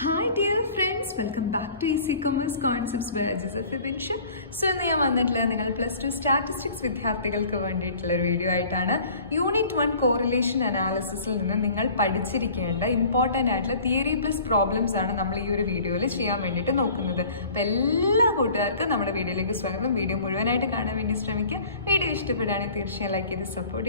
Hi dear friends, welcome back to Easy Commerce Concepts by Ajazat Fibinship. So ഞാൻ വന്നിട്ടുള്ള നിങ്ങൾ +2 statistics വിദ്യാർത്ഥികൾക്ക് വേണ്ടിയിട്ടുള്ള ഒരു വീഡിയോ ആയിട്ടാണ്. യൂണിറ്റ് 1 കോറിലേഷൻ അനാലിസിസിൽ നിന്ന് നിങ്ങൾ പഠിച്ചിരിക്കേണ്ട ഇമ്പോർട്ടൻ്റ് ആയിട്ടുള്ള തിയറി പ്ലസ് പ്രോബ്ലംസ് ആണ് നമ്മൾ ഈ ഒരു വീഡിയോയിൽ ചെയ്യാൻ വേണ്ടിയിട്ട് നോക്കുന്നത്. അപ്പോൾ എല്ലാ കൂട്ടുകാർക്കും നമ്മുടെ വീഡിയോയിലേക്ക് സ്വാഗതം. വീഡിയോ മുഴുവനായിട്ട് കാണാൻ വേണ്ടി ശ്രമിക്കുക. വീഡിയോ ഇഷ്ടപ്പെടുകയാണെങ്കിൽ തീർച്ചയായും ലൈക്ക് ചെയ്ത് സപ്പോർട്ട്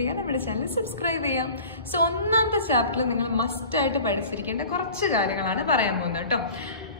ചെയ്യുക, നമ്മുടെ ചാനൽ സബ്സ്ക്രൈബ് ചെയ്യാം. സോ ഒന്നാമത്തെ ചാപ്റ്ററിൽ നിങ്ങൾ മസ്റ്റായിട്ട് പഠിച്ചിരിക്കേണ്ട കുറച്ച് കാര്യങ്ങളാണ് പറയാൻ പോകുന്നത് കേട്ടോ.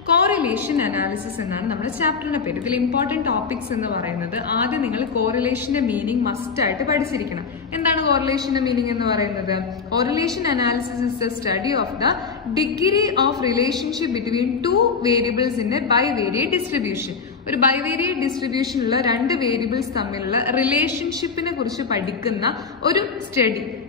കോറിലേഷൻ അനാലിസിസ് എന്നാണ് നമ്മുടെ ചാപ്റ്ററിന്റെ പേര്. ഇതിൽ ഇമ്പോർട്ടൻറ്റ് ടോപ്പിക്സ് എന്ന് പറയുന്നത് ആദ്യം നിങ്ങൾ കോറിലേഷന്റെ മീനിങ് മസ്റ്റ് ആയിട്ട് പഠിച്ചിരിക്കണം. എന്താണ് കോറിലേഷന്റെ മീനിങ് എന്ന് പറയുന്നത്? Correlation analysis is the study of the degree of relationship between two variables in A bivariate distribution. ഒരു ബൈവേരിയറ്റ് ഡിസ്ട്രിബ്യൂഷനിലുള്ള രണ്ട് വേരിയബിൾസ് തമ്മിലുള്ള റിലേഷൻഷിപ്പിനെ കുറിച്ച് പഠിക്കുന്ന ഒരു സ്റ്റഡി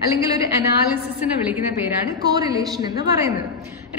അല്ലെങ്കിൽ ഒരു അനാലിസിസിനെ വിളിക്കുന്ന പേരാണ് കോറിലേഷൻ എന്ന് പറയുന്നത്.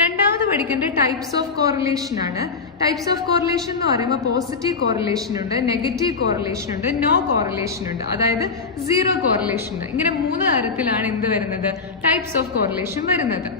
രണ്ടാമത് പഠിക്കേണ്ട ടൈപ്സ് ഓഫ് കോറിലേഷൻ ആണ്. ടൈപ്സ് ഓഫ് കോറിലേഷൻ എന്ന് പറയുമ്പോൾ പോസിറ്റീവ് കോറിലേഷൻ ഉണ്ട്, നെഗറ്റീവ് കോറിലേഷൻ ഉണ്ട്, നോ കോറിലേഷൻ ഉണ്ട്, അതായത് സീറോ കോറിലേഷൻ ഉണ്ട്. ഇങ്ങനെ 3 തരത്തിലാണ് എന്ത് വരുന്നത്? ടൈപ്സ് ഓഫ് കോറിലേഷൻ വരുന്നത്.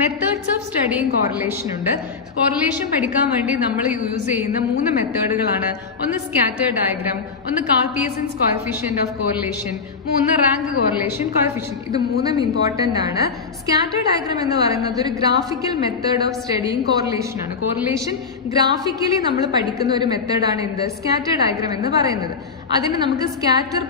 മെത്തേഡ്സ് ഓഫ് സ്റ്റഡിങ് കോറിലേഷൻ ഉണ്ട്. കോറിലേഷൻ പഠിക്കാൻ വേണ്ടി നമ്മൾ യൂസ് ചെയ്യുന്ന 3 മെത്തേഡുകളാണ്. ഒന്ന് സ്കാറ്റർ ഡയഗ്രാം, ഒന്ന് Karl Pearson's coefficient of correlation, 3 rank correlation coefficient. ഇത് 3ഉം ഇമ്പോർട്ടന്റ് ആണ്. സ്കാറ്റർ ഡയഗ്രാം എന്ന് പറയുന്നത് ഒരു graphical method of studying correlation ആണ്. കോറിലേഷൻ ഗ്രാഫിക്കലി നമ്മൾ പഠിക്കുന്ന ഒരു മെത്തേഡാണ് എന്ത്? സ്കാറ്റർ ഡയഗ്രാം എന്ന് പറയുന്നത്. അതിന് നമുക്ക് സ്കാറ്റർ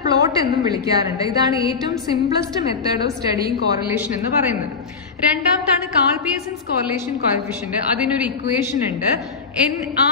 പ്ലോട്ട് എന്നും വിളിക്കാറുണ്ട്. ഇതാണ് ഏറ്റവും simplest method of studying correlation എന്ന് പറയുന്നത്. രണ്ടാമത്താണ് കാൾ പിയേഴ്സൺസ് കോറിലേഷൻ കോഎഫിഷ്യന്റ്. അതിനൊരു ഇക്വേഷൻ ഉണ്ട്.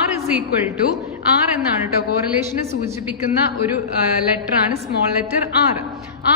R is equal to R എന്നാണ് കേട്ടോ. കോറിലേഷനെ സൂചിപ്പിക്കുന്ന ഒരു ലെറ്റർ ആണ് സ്മോൾ ലെറ്റർ R.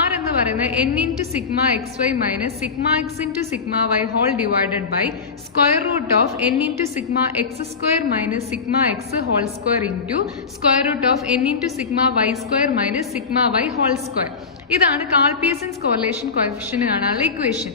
R എന്ന് പറയുന്നത് n into sigma xy minus sigma x into sigma y whole divided by square root of n into sigma x square minus sigma x whole square into square root of n into sigma y square minus sigma y whole square. ഇതാണ് Karl Pearson's correlation coefficient കാണാനുള്ള equation.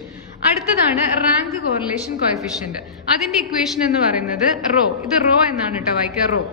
അടുത്തതാണ് rank correlation coefficient. അതിന്റെ equation എന്ന് പറയുന്നത് rho. ഇത് rho എന്നാണ് കേട്ടോ വായിക്കുക.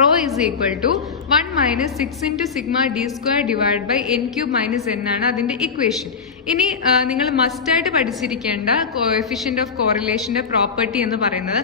Rho is equal to 1 minus 6 into sigma d square divided by n cube minus n ആണ് അതിന്റെ ഇക്വേഷൻ. ഇനി നിങ്ങൾ മസ്റ്റായിട്ട് പഠിച്ചിരിക്കേണ്ട കോഎഫിഷ്യന്റ് ഓഫ് കോറിലേഷന്റെ പ്രോപ്പർട്ടി എന്ന് പറയുന്നത്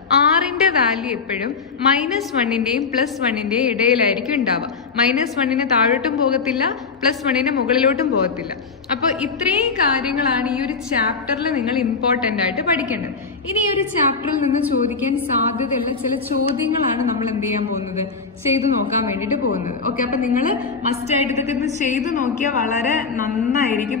ആറിന്റെ വാല്യൂ എപ്പോഴും -1ന്റെയും +1ന്റെയും ഇടയിലായിരിക്കും ഉണ്ടാവുക. -1ന് താഴോട്ടും പോകത്തില്ല, +1ന് മുകളിലോട്ടും പോകത്തില്ല. അപ്പോൾ ഇത്രയും കാര്യങ്ങളാണ് ഈ ഒരു ചാപ്റ്ററിൽ നിങ്ങൾ ഇമ്പോർട്ടൻ്റ് ആയിട്ട് പഠിക്കേണ്ടത്. ഇനി ഈ ഒരു ചാപ്റ്ററിൽ നിന്ന് ചോദിക്കാൻ സാധ്യതയുള്ള ചില ചോദ്യങ്ങളാണ് നമ്മൾ എന്ത് ചെയ്യാൻ പോകുന്നത്? ചെയ്തു നോക്കാൻ വേണ്ടിയിട്ട് പോകുന്നത്. ഓക്കെ, അപ്പൊ നിങ്ങൾ മസ്റ്റായിട്ട് ഇതൊക്കെ ഒന്ന് ചെയ്തു നോക്കിയാൽ വളരെ നന്നായിരിക്കും.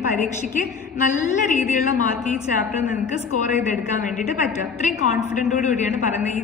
പരീക്ഷയ്ക്ക് നല്ല രീതിയിലുള്ള മാർക്ക് ഈ ചാപ്റ്റർ നിങ്ങൾക്ക് സ്കോർ ചെയ്തെടുക്കാൻ വേണ്ടിയിട്ട് പറ്റും. അത്രയും കോൺഫിഡൻറ്റോട് കൂടിയാണ് പറയുന്നത്.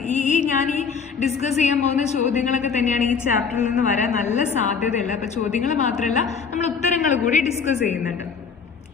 ഞാൻ ഈ ഡിസ്കസ് ചെയ്യാൻ പോകുന്ന ചോദ്യങ്ങളൊക്കെ തന്നെയാണ് ഈ ചാപ്റ്ററിൽ നിന്ന് വരാൻ നല്ല സാധ്യതയുള്ളത്. അപ്പൊ ചോദ്യങ്ങൾ മാത്രമല്ല, നമ്മൾ ഉത്തരങ്ങൾ കൂടി ഡിസ്കസ് ചെയ്യുന്നുണ്ട്.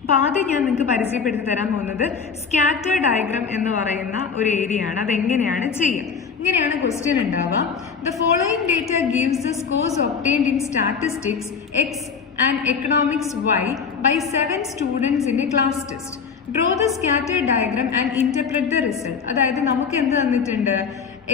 അപ്പൊ ആദ്യം ഞാൻ നിങ്ങൾക്ക് പരിചയപ്പെടുത്തി തരാൻ പോകുന്നത് സ്കാറ്റർ ഡയഗ്രാം എന്ന് പറയുന്ന ഒരു ഏരിയ ആണ്. അതെങ്ങനെയാണ് ചെയ്യുക? ഇങ്ങനെയാണ് ക്വസ്റ്റ്യൻ ഉണ്ടാവുക. The following data gives the scores obtained in statistics X and economics Y by 7 students in a class test. Draw the scatter diagram and interpret the result. അതായത് നമുക്ക് എന്ത് തന്നിട്ടുണ്ട്?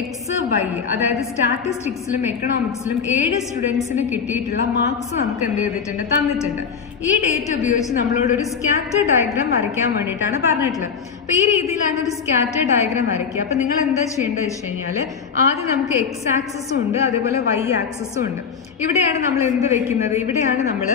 എക്സ് വൈ, അതായത് സ്റ്റാറ്റിസ്റ്റിക്സിലും എക്കണോമിക്സിലും 7 സ്റ്റുഡൻസിന് കിട്ടിയിട്ടുള്ള മാർക്സ് നമുക്ക് എന്ത് ചെയ്തിട്ടുണ്ട്? തന്നിട്ടുണ്ട്. ഈ ഡേറ്റ ഉപയോഗിച്ച് നമ്മളോട് ഒരു സ്കാറ്റർ ഡയഗ്രാം വരയ്ക്കാൻ വേണ്ടിയിട്ടാണ് പറഞ്ഞിട്ടുള്ളത്. അപ്പൊ ഈ രീതിയിലാണ് ഒരു സ്കാറ്റർ ഡയഗ്രാം വരയ്ക്കുക. അപ്പൊ നിങ്ങൾ എന്താ ചെയ്യേണ്ടത് വെച്ച് കഴിഞ്ഞാൽ ആദ്യം നമുക്ക് എക്സ് ആക്സിസും ഉണ്ട്, അതേപോലെ വൈ ആക്സിസും ഉണ്ട്. ഇവിടെയാണ് നമ്മൾ എന്ത് വെക്കുന്നത്? ഇവിടെയാണ് നമ്മൾ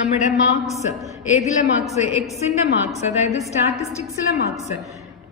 നമ്മുടെ മാർക്സ്. ഏതിലെ മാർക്സ്? എക്സിന്റെ മാർക്സ്, അതായത് സ്റ്റാറ്റിസ്റ്റിക്സിലെ മാർക്സ്.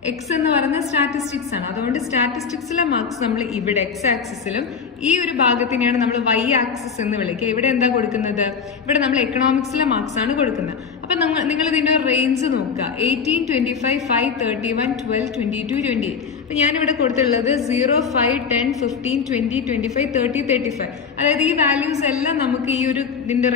എക്സ് എന്ന് പറയുന്നത് സ്റ്റാറ്റിസ്റ്റിക്സ് ആണ്. അതുകൊണ്ട് സ്റ്റാറ്റിസ്റ്റിക്സിലെ മാർക്സ് നമ്മൾ ഇവിടെ എക്സ് ആക്സിസിലും ഈ ഒരു ഭാഗത്തിനെയാണ് നമ്മൾ വൈ ആക്സിസ് എന്ന് വിളിക്കുക. ഇവിടെ എന്താ കൊടുക്കുന്നത്? ഇവിടെ നമ്മൾ എക്കണോമിക്സിലെ മാർക്സ് ആണ് കൊടുക്കുന്നത്. അപ്പൊ നിങ്ങൾ ഇതിന്റെ റേഞ്ച് നോക്കുക. 18, 25, 5, 31, 12, 22, 28. അപ്പൊ ഞാനിവിടെ കൊടുത്തിട്ടുള്ളത് 0, 5, 10, 15, 20, 25, 30, 35. അതായത് ഈ വാല്യൂസ് എല്ലാം നമുക്ക് ഈ ഒരു ഇതിന്റെ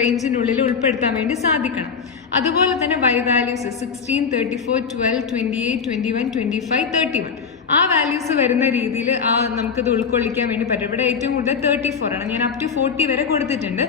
റേഞ്ചിനുള്ളിൽ ഉൾപ്പെടുത്താൻ വേണ്ടി സാധിക്കണം. അതുപോലെ തന്നെ വൈ വാല്യൂസ് 16, 34, 12, 28, 21, 25, 31. ആ വാല്യൂസ് വരുന്ന രീതിയിൽ നമുക്കിത് ഉൾക്കൊള്ളിക്കാൻ വേണ്ടി പറ്റും. ഇവിടെ ഏറ്റവും കൂടുതൽ 34 ആണ്. ഞാൻ അപ് ടു 40 വരെ കൊടുത്തിട്ടുണ്ട്.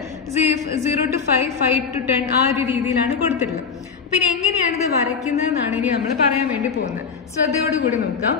0 to 5, 5 to 10 ആ ഒരു രീതിയിലാണ് കൊടുത്തിട്ടുള്ളത്. പിന്നെ എങ്ങനെയാണ് ഇത് വരയ്ക്കുന്നതെന്നാണ് ഇനി നമ്മൾ പറയാൻ വേണ്ടി പോകുന്നത്. ശ്രദ്ധയോടുകൂടി നോക്കാം.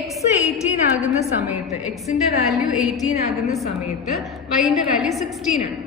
എക്സ് 18 ആകുന്ന സമയത്ത്, എക്സിന്റെ വാല്യൂ 18 ആകുന്ന സമയത്ത് വൈന്റെ വാല്യൂ 16 ആണ്.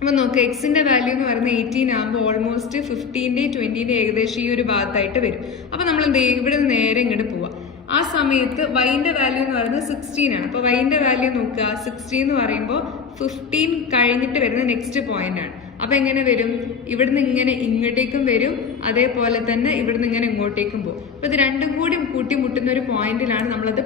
അപ്പൊ നോക്കുക, എക്സിന്റെ വാല്യൂ എന്ന് പറയുന്നത് 18 ആകുമ്പോൾ ഓൾമോസ്റ്റ് 15ന്റെയും 20ന്റെയും ഏകദേശം ഈ ഒരു ഭാഗത്തായിട്ട് വരും. അപ്പൊ നമ്മൾ എന്ത് ചെയ്യും? ഇവിടെ നേരെ ഇങ്ങോട്ട് പോവാം. ആ സമയത്ത് വൈൻ്റെ വാല്യൂ എന്ന് പറയുന്നത് 16 ആണ്. അപ്പോൾ വൈൻ്റെ വാല്യൂ നോക്കുക, 16 എന്ന് പറയുമ്പോൾ 15 കഴിഞ്ഞിട്ട് വരുന്ന നെക്സ്റ്റ് പോയിന്റ് ആണ്. അപ്പൊ എങ്ങനെ വരും? ഇവിടുന്ന് ഇങ്ങനെ ഇങ്ങോട്ടേക്കും വരും, അതേപോലെ തന്നെ ഇവിടുന്ന് ഇങ്ങനെ ഇങ്ങോട്ടേക്കും പോകും. അപ്പൊ ഇത് രണ്ടും കൂടി കൂട്ടിമുട്ടുന്ന ഒരു പോയിന്റിലാണ് നമ്മളത്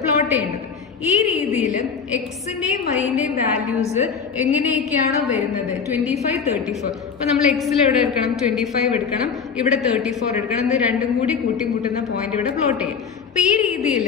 പ്ലോട്ട് ചെയ്യുന്നത്. ഈ രീതിയിൽ എക്സിന്റെയും വൈന്റെയും വാല്യൂസ് എങ്ങനെയൊക്കെയാണോ വരുന്നത് 25, 34. അപ്പൊ നമ്മൾ എക്സിൽ എവിടെ എടുക്കണം? 25 എടുക്കണം, ഇവിടെ 34 എടുക്കണം. ഇത് രണ്ടും കൂടി കൂട്ടിമുട്ടുന്ന പോയിന്റ് ഇവിടെ പ്ലോട്ട് ചെയ്യും. അപ്പൊ ഈ രീതിയിൽ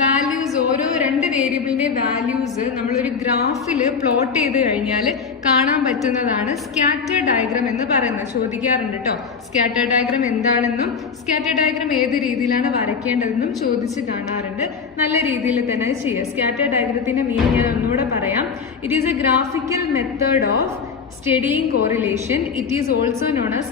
വാല്യൂസ്, ഓരോ രണ്ട് വേരിയബിളിന്റെ വാല്യൂസ് നമ്മളൊരു ഗ്രാഫിൽ പ്ലോട്ട് ചെയ്ത് കഴിഞ്ഞാൽ കാണാൻ പറ്റുന്നതാണ് സ്കാറ്റർ ഡയഗ്രാം എന്ന് പറയുന്നത്. ചോദിക്കാറുണ്ട് കേട്ടോ, സ്കാറ്റർ ഡയഗ്രാം എന്താണെന്നും സ്കാറ്റർ ഡയഗ്രാം ഏത് രീതിയിലാണ് വരയ്ക്കേണ്ടതെന്നും ചോദിച്ച് കാണാറുണ്ട്. നല്ല രീതിയിൽ തന്നെ ചെയ്യുക. സ്കാറ്റർ ഡയഗ്രത്തിന്റെ മീനിങ് ഞാൻ ഒന്നുകൂടെ പറയാം. It is A graphical method of studying correlation. It is also known as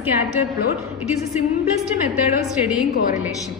scatter plot. It is the simplest method of studying correlation.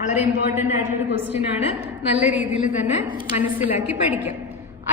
വളരെ ഇമ്പോർട്ടൻ്റ് ആയിട്ടുള്ളൊരു ക്വസ്റ്റ്യൻ ആണ്. നല്ല രീതിയിൽ തന്നെ മനസ്സിലാക്കി പഠിക്കാം.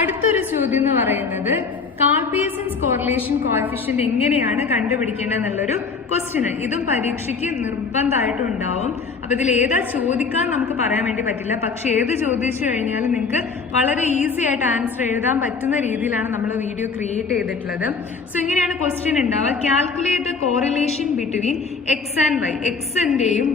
അടുത്തൊരു ചോദ്യം എന്ന് പറയുന്നത് കാൾ പിയേഴ്സൺസ് കോറിലേഷൻ കോഎഫിഷ്യന്റ് എങ്ങനെയാണ് കണ്ടുപിടിക്കേണ്ടത് എന്നുള്ളൊരു ക്വസ്റ്റ്യൻ ആണ്. ഇതും പരീക്ഷയ്ക്ക് നിർബന്ധമായിട്ടും ഉണ്ടാവും. അപ്പൊ ഇതിൽ ഏതാ ചോദിക്കാൻ നമുക്ക് പറയാൻ വേണ്ടി പറ്റില്ല, പക്ഷെ ഏത് ചോദിച്ചു കഴിഞ്ഞാലും നിങ്ങൾക്ക് വളരെ ഈസി ആയിട്ട് ആൻസർ എഴുതാൻ പറ്റുന്ന രീതിയിലാണ് നമ്മൾ വീഡിയോ ക്രിയേറ്റ് ചെയ്തിട്ടുള്ളത്. സോ ഇങ്ങനെയാണ് ക്വസ്റ്റ്യൻ ഉണ്ടാവുക. Calculate the correlation between x and y. എക്സിന്റെയും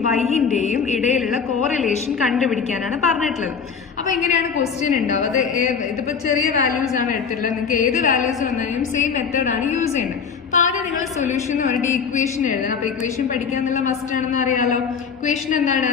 വൈന്റെയും ഇടയിലുള്ള കോറിലേഷൻ കണ്ടുപിടിക്കാനാണ് പറഞ്ഞിട്ടുള്ളത്. അപ്പൊ എങ്ങനെയാണ് ക്വസ്റ്റ്യൻ ഉണ്ടാവുക? അത് ഇതിപ്പോ ചെറിയ വാല്യൂസ് ആണ് എടുത്തിട്ടുള്ളത്. നിങ്ങൾക്ക് ഏത് വാല്യൂസ് വന്നാലും സെയിം മെത്തേഡാണ് യൂസ് ചെയ്യുന്നത്. അപ്പൊ ആദ്യം നിങ്ങൾ സൊല്യൂഷൻ എന്ന് പറഞ്ഞിട്ട് ഇക്വേഷൻ എഴുതണം. അപ്പൊ ഇക്വേഷൻ പഠിക്കാന്നുള്ള മസ്റ്റ് ആണെന്ന് അറിയാലോ. ഇക്വേഷൻ എന്താണ്?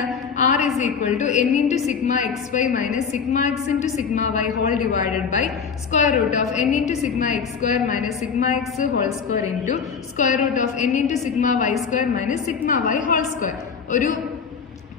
R is equal to n into sigma xy minus sigma x into sigma y whole divided by square root of n into sigma x square minus sigma x whole square into square root of n into sigma y square minus sigma y whole square. ഒരു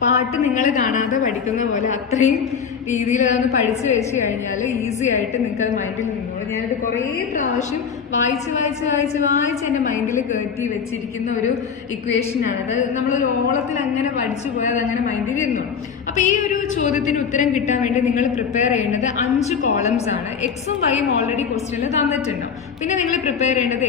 പാട്ട് നിങ്ങൾ കാണാതെ പഠിക്കുന്ന പോലെ അത്രയും രീതിയിൽ അതൊന്ന് പഠിച്ചു വെച്ച് കഴിഞ്ഞാൽ ഈസി ആയിട്ട് നിങ്ങൾക്ക് അത് മൈൻഡിൽ നിന്നോളൂ. ഞാനത് കുറേ പ്രാവശ്യം വായിച്ച് എൻ്റെ മൈൻഡിൽ കയറ്റി വെച്ചിരിക്കുന്ന ഒരു ഇക്വേഷനാണ്. അത് നമ്മളൊരു ഓളത്തിൽ അങ്ങനെ പഠിച്ചു പോയാൽ അതങ്ങനെ മൈൻഡിൽ ഇരുന്നോളൂ. അപ്പോൾ ഈ ഒരു ചോദ്യത്തിന് ഉത്തരം കിട്ടാൻ വേണ്ടി നിങ്ങൾ പ്രിപ്പയർ ചെയ്യേണ്ടത് 5 കോളംസ് ആണ്. എക്സും വൈയും ഓൾറെഡി ക്വസ്റ്റ്യനിൽ തന്നിട്ടുണ്ടാവും. പിന്നെ നിങ്ങൾ പ്രിപ്പയർ ചെയ്യേണ്ടത്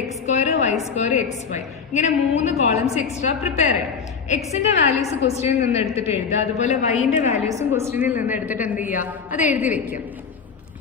X square, Y square, X Y, ഇങ്ങനെ 3 കോളംസ് എക്സ്ട്രാ പ്രിപ്പയർ ചെയ്യും. എക്സിന്റെ വാല്യൂസ് ക്വസ്റ്റ്യനിൽ നിന്ന് എടുത്തിട്ട് എഴുതുക, അതുപോലെ വൈന്റെ വാല്യൂസും ക്വസ്റ്റ്യനിൽ നിന്ന് എടുത്തിട്ട് എന്ത് ചെയ്യുക? അത് എഴുതി വെക്കുക.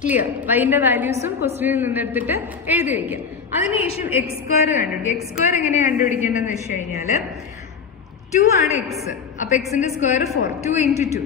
ക്ലിയർ? വൈന്റെ വാല്യൂസും ക്വസ്റ്റ്യനിൽ നിന്ന് എടുത്തിട്ട് എഴുതി വെക്കുക. അതിനുശേഷം എക്സ് സ്ക്വയർ കണ്ടുപിടിക്കുക. എക്സ് സ്ക്വയർ എങ്ങനെയാണ് കണ്ടുപിടിക്കേണ്ടതെന്ന് വെച്ച് കഴിഞ്ഞാൽ 2 ആണ് എക്സ്, അപ്പൊ എക്സിന്റെ സ്ക്വയർ 4, 2 into 2,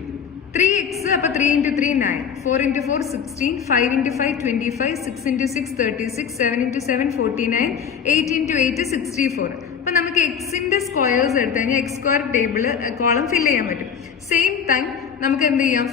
3x, അപ്പൊ 3 into 3 9, 4 into 4 16, 5 into 5 25, 6 into 6 36, 7 into 7 49, 8 into 8 64. അപ്പൊ നമുക്ക് എക്സിന്റെ സ്ക്വയേഴ്സ് എടുത്തു കഴിഞ്ഞാൽ X square table column fill ചെയ്യാൻ പറ്റും. സെയിം ടൈം നമുക്ക് എന്ത് ചെയ്യാം?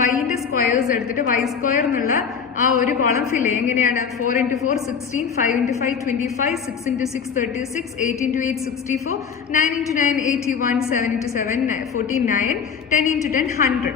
വൈന്റെ സ്ക്വയേഴ്സ് എടുത്തിട്ട് വൈ സ്ക്വയർ എന്നുള്ള ആ ഒരു കോളം ഫില്ല് ചെയ്യും. എങ്ങനെയാണ്? 4 into 4 16, 5 into 5 25, 6 into 6 36, 8 into 8 64, 9 into 9 81, 7 into 7 49, 10 into 10 100.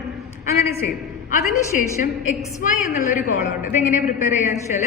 അങ്ങനെ ചെയ്യും. അതിനുശേഷം എക്സ് വൈ എന്നുള്ളൊരു കോളം ഉണ്ട്. ഇതെങ്ങനെയാണ് പ്രിപ്പയർ ചെയ്യാന്ന് വെച്ചാൽ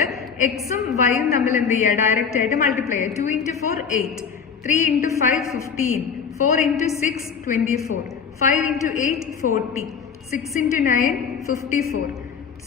എക്സും വൈയും തമ്മിൽ എന്ത് ചെയ്യുക? ഡയറക്റ്റ് ആയിട്ട് മൾട്ടിപ്ലൈ ചെയ്യുക. 2 into 4 8, 3 into 5 15, 4 into 6 24, 5 into 8 40, 6 into 9 54,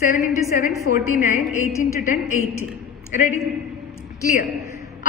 7 into 7 49, 8 into 10 80. Ready? Clear?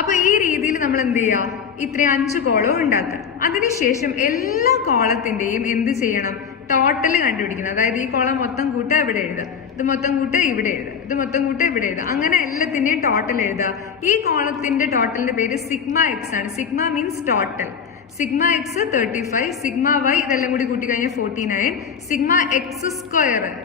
അപ്പൊ ഈ രീതിയിൽ നമ്മൾ എന്ത് ചെയ്യുക? ഇത്രയും 5 കോളം ഉണ്ടാക്കുക. അതിനുശേഷം എല്ലാ കോളത്തിന്റെയും എന്ത് ചെയ്യണം? ടോട്ടൽ കണ്ടുപിടിക്കണം. അതായത് ഈ കോളം മൊത്തം കൂട്ടുക, ഇവിടെ എഴുതുക, ഇത് മൊത്തം കൂട്ടുക, ഇവിടെ എഴുതുക, ഇത് മൊത്തം കൂട്ടുക, ഇവിടെ എഴുതുക, അങ്ങനെ എല്ലാത്തിന്റെയും ടോട്ടൽ എഴുതുക. ഈ കോളത്തിന്റെ ടോട്ടലിന്റെ പേര് സിഗ്മ എക്സ് ആണ്. Sigma means total. Sigma X 35, sigma Y ഇതെല്ലാം കൂടി കൂട്ടി കഴിഞ്ഞാൽ 49, sigma X square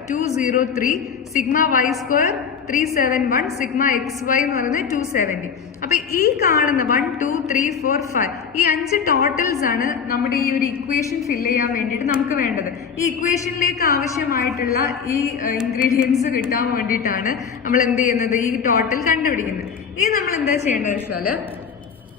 203, sigma Y square 371, sigma X Y എന്ന് പറയുന്നത് 270. അപ്പൊ ഈ കാണുന്ന 1 2 3 4 5 ഈ 5 ടോട്ടൽസ് ആണ് നമ്മുടെ ഈ ഒരു ഇക്വേഷൻ ഫില്ല് ചെയ്യാൻ വേണ്ടിയിട്ട് നമുക്ക് വേണ്ടത്. ഈ ഇക്വേഷനിലേക്ക് ആവശ്യമായിട്ടുള്ള ഈ ഇൻഗ്രീഡിയൻസ് കിട്ടാൻ വേണ്ടിയിട്ടാണ് നമ്മൾ എന്ത് ചെയ്യുന്നത്? ഈ ടോട്ടൽ കണ്ടുപിടിക്കുന്നത്. ഇനി നമ്മൾ എന്താ ചെയ്യേണ്ടത് വെച്ചാൽ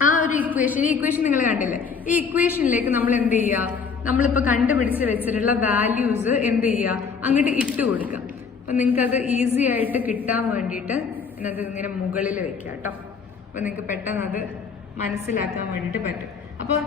ആ ഒരു ഈ ഇക്വേഷൻ നിങ്ങൾ കണ്ടില്ലേ? ഈ ഇക്വേഷനിലേക്ക് നമ്മൾ എന്ത് ചെയ്യുക? നമ്മളിപ്പോൾ കണ്ടുപിടിച്ച് വെച്ചിട്ടുള്ള വാല്യൂസ് എന്ത് ചെയ്യുക? അങ്ങോട്ട് ഇട്ട് കൊടുക്കുക. അപ്പം നിങ്ങൾക്കത് ഈസി ആയിട്ട് കിട്ടാൻ വേണ്ടിയിട്ട് ഞാനത് ഇങ്ങനെ മുകളിൽ വെക്കാം കേട്ടോ. അപ്പോൾ നിങ്ങൾക്ക് പെട്ടെന്ന് അത് മനസ്സിലാക്കാൻ വേണ്ടിയിട്ട് പറ്റും. അപ്പോൾ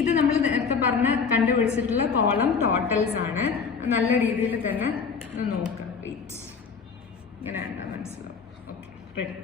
ഇത് നമ്മൾ നേരത്തെ പറഞ്ഞ കണ്ടുപിടിച്ചിട്ടുള്ള കോളം ടോട്ടൽസ് ആണ്. നല്ല രീതിയിൽ തന്നെ നോക്കാം. വെയിറ്റ്, ഇങ്ങനെ മനസ്സിലാവും. Okay, ready.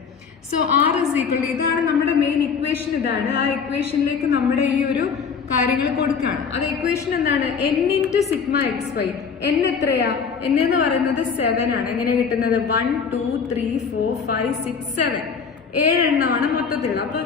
So R is equal, ഇതാണ് നമ്മുടെ മെയിൻ ഇക്വേഷൻ. ഇതാണ് ആ ഇക്വേഷനിലേക്ക് നമ്മുടെ ഈ ഒരു കാര്യങ്ങൾ കൊടുക്കുകയാണ്. അത് ഇക്വേഷൻ എന്താണ്? n into sigma xy. n എത്രയാ? n എന്ന് പറയുന്നത് 7 ആണ്. എങ്ങനെ കിട്ടുന്നത്? 1 2 3 4 5 6 7 7 എണ്ണമാണ് മൊത്തത്തിലുള്ള. അപ്പൊ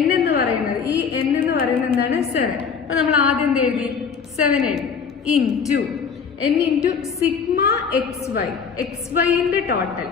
n എന്ന് പറയുന്നത് n എന്ന് പറയുന്നത് എന്താണ്? 7. അപ്പൊ നമ്മൾ ആദ്യം എന്ത് എഴുതി? 7 എഴുതി. n into സിഗ്മ xyന്റെ ടോട്ടൽ.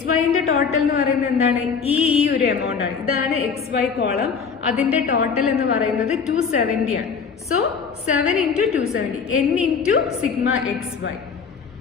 xyന്റെ ടോട്ടൽ എന്ന് പറയുന്നത് എന്താണ്? ഈ ഒരു എമൗണ്ട് ആണ്. ഇതാണ് xy കോളം. അതിന്റെ ടോട്ടൽ എന്ന് പറയുന്നത് 270 ആണ്. So 7 into 270 n into sigma xy.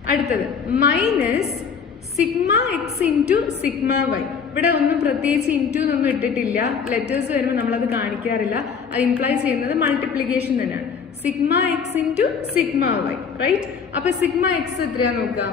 അടുത്തത് minus sigma x into sigma y. ഇവിടെ ഒന്നും പ്രത്യേകിച്ച് ഇൻറ്റു എന്നൊന്നും ഇട്ടിട്ടില്ല. ലെറ്റേഴ്സ് വരുമ്പോൾ നമ്മളത് കാണിക്കാറില്ല. അത് ഇംപ്ലൈ ചെയ്യുന്നത് മൾട്ടിപ്ലിക്കേഷൻ തന്നെയാണ്. Sigma x into sigma y, right? അപ്പൊ സിഗ്മ എക്സ് എത്രയാ നോക്കാം?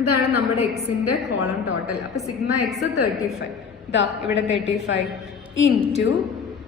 ഇതാണ് നമ്മുടെ എക്സിന്റെ കോളം ടോട്ടൽ. അപ്പൊ സിഗ്മ എക്സ് 35. ഇതാ ഇവിടെ 35 ഇൻറ്റു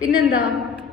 പിന്നെന്താ?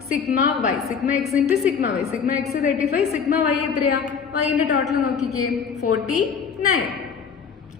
Sigma y. Sigma x into sigma y. Sigma X 35. Sigma y എത്രയാ? വൈന്റെ ടോട്ടൽ നോക്കിക്കേ, 49.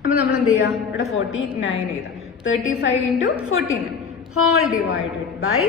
അപ്പൊ നമ്മൾ എന്ത് ചെയ്യാം? ഇവിടെ 49 എഴുതാം. 35 into 49 whole divided by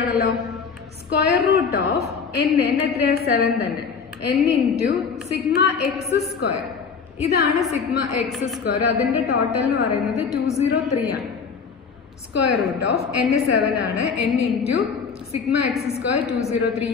ആണല്ലോ സ്ക്വയർ റൂട്ട് ഓഫ് n എത്രയാ? 7 തന്നെ. n into sigma X square. ഇതാണ് സിഗ്മ എക്സ് സ്ക്വയർ. അതിന്റെ ടോട്ടൽ എന്ന് പറയുന്നത് 203 ആണ്. സ്ക്വയർ റൂട്ട് ഓഫ് n 7 ആണ്. n into sigma X square 203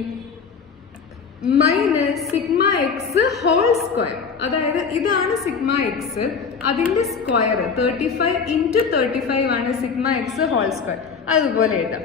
minus sigma x whole square. അതായത് ഇതാണ് സിഗ്മ എക്സ്, അതിന്റെ സ്ക്വയർ 35 into 35 ആണ് സിഗ്മ എക്സ് ഹോൾ സ്ക്വയർ. അതുപോലെ എഴുതാം.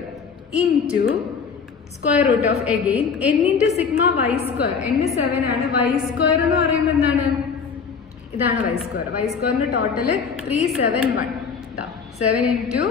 Into square root of again n into sigma Y square. n 7 ആണ്. Y square എന്ന് പറയുമ്പോൾ എന്താണ്? ഇതാണ് വൈ സ്ക്വയർ. വൈ സ്ക്വയറിന്റെ total 371. 7 into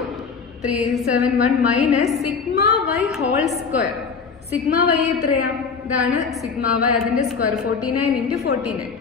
371 minus sigma y whole square. Sigma y എത്രയാ? ഇതാണ് സിഗ്മ വൈ, അതിന്റെ സ്ക്വയർ 49 into 49.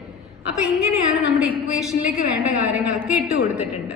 അപ്പൊ ഇങ്ങനെയാണ് നമ്മുടെ ഇക്വേഷനിലേക്ക് വേണ്ട കാര്യങ്ങളൊക്കെ ഇട്ട് കൊടുത്തിട്ടുണ്ട്.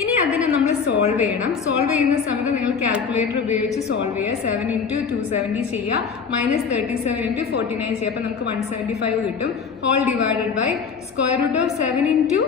ഇനി അതിനെ നമ്മൾ സോൾവ് ചെയ്യണം. സോൾവ് ചെയ്യുന്ന സമയത്ത് നിങ്ങൾ കാൽക്കുലേറ്റർ ഉപയോഗിച്ച് സോൾവ് ചെയ്യുക. 7 into 270 ചെയ്യുക, മൈനസ് 37 into 49 ചെയ്യുക. അപ്പൊ നമുക്ക് 175 കിട്ടും. Whole divided by square root of 7 into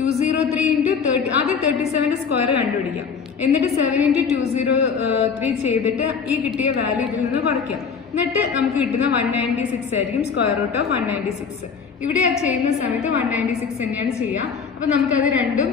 203 into 30. ആദ്യം 37ന്റെ സ്ക്വയർ കണ്ടുപിടിക്കാം. എന്നിട്ട് 7 into 203 ചെയ്തിട്ട് ഈ കിട്ടിയ വാല്യൂ ഇതിൽ നിന്ന് കുറയ്ക്കാം. എന്നിട്ട് നമുക്ക് കിട്ടുന്ന 196 ആയിരിക്കും സ്ക്വയർ റൂട്ട് ഓഫ് 196. ഇവിടെ ചെയ്യുന്ന സമയത്ത് 196 തന്നെയാണ് ചെയ്യുക. അപ്പൊ നമുക്കത് രണ്ടും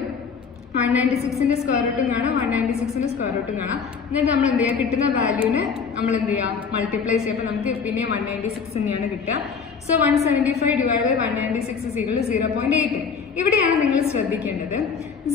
196ന്റെ സ്ക്വയർ റൂട്ടും കാണാം, 196ന്റെ സ്ക്വയർ റൂട്ടും കാണാം. എന്നിട്ട് നമ്മൾ എന്ത് ചെയ്യുക? കിട്ടുന്ന വാല്യൂന് നമ്മൾ എന്ത് ചെയ്യുക? മൾട്ടിപ്ലൈ ചെയ്യുമ്പോൾ നമുക്ക് പിന്നെ 196 തന്നെയാണ് കിട്ടുക. So 175 divide by 196 is equal to 0.89. ഇവിടെയാണ് നിങ്ങൾ ശ്രദ്ധിക്കേണ്ടത്.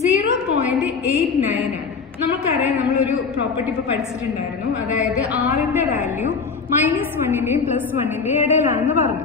0.89 ആണ്. നമുക്കറിയാം, നമ്മളൊരു പ്രോപ്പർട്ടി ഇപ്പോൾ പഠിച്ചിട്ടുണ്ടായിരുന്നു. അതായത് ആറിന്റെ വാല്യൂ -1ന്റെയും +1ന്റെയും ഇടയിലാണെന്ന് പറഞ്ഞു.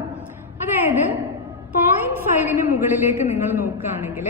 അതായത് 0.5ന് മുകളിലേക്ക് നിങ്ങൾ നോക്കുകയാണെങ്കിൽ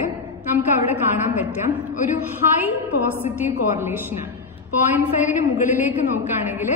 നമുക്ക് അവിടെ കാണാൻ പറ്റാം ഒരു ഹൈ പോസിറ്റീവ് കോറിലേഷനാണ്. 0.5ന് മുകളിലേക്ക് നോക്കുകയാണെങ്കിൽ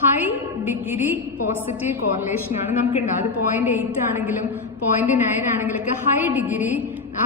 ഹൈ ഡിഗ്രി പോസിറ്റീവ് കോറിലേഷനാണ് നമുക്കുണ്ടാകും. അത് 0.8 ആണെങ്കിലും 0.9 ആണെങ്കിലൊക്കെ ഹൈ ഡിഗ്രി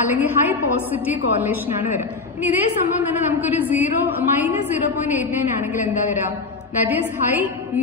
അല്ലെങ്കിൽ ഹൈ പോസിറ്റീവ് കോറിലേഷനാണ് വരിക. ഇനി ഇതേ സംഭവം തന്നെ നമുക്കൊരു -0.89 ആണെങ്കിൽ എന്താ വരാം? That is high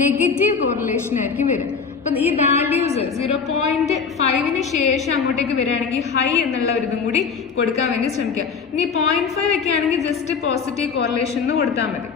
negative correlation ആയിരിക്കും വരിക. അപ്പം ഈ വാല്യൂസ് 0.5ന് ശേഷം അങ്ങോട്ടേക്ക് വരികയാണെങ്കിൽ ഹൈ എന്നുള്ള ഒരു ഇതും കൂടി കൊടുക്കാൻ വേണ്ടി ശ്രമിക്കുക. ഇനി 0.5 ഒക്കെ ആണെങ്കിൽ ജസ്റ്റ് പോസിറ്റീവ് കോറിലേഷൻ എന്ന് കൊടുത്താൽ മതി.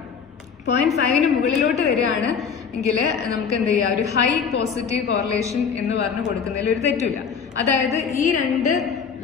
0.5ന് മുകളിലോട്ട് വരികയാണ് എങ്കിൽ നമുക്ക് എന്ത് ചെയ്യാം? ഒരു ഹൈ പോസിറ്റീവ് കോറിലേഷൻ എന്ന് പറഞ്ഞ് കൊടുക്കുന്നതിൽ ഒരു തെറ്റില്ല. അതായത് ഈ രണ്ട്